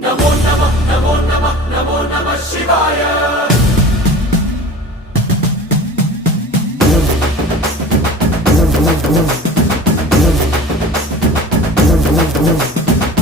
నమో నమః నమో నమః నమో నమః శివాయ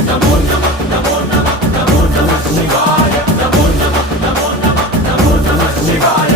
నమో నమః నమో నమః నమో నమః శివాయ నమో నమః నమో నమః నమో నమః శివాయ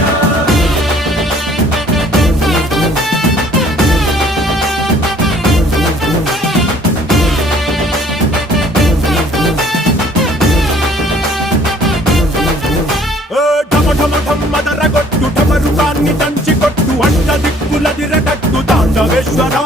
మదరగొట్టు ఢమరుకాన్ని దంచి కొట్టు అంట దిక్కులదిరగట్టు తాండవేశ్వరా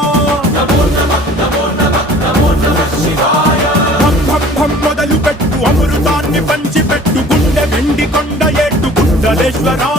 నమో నమః నమో నమః నమో నమః శివాయ భం భం భం మొదలు పెట్టు అమృతాన్ని పంచి పెట్టు గుండె వెండి కొండ ఏట్టు కుండలేశ్వరా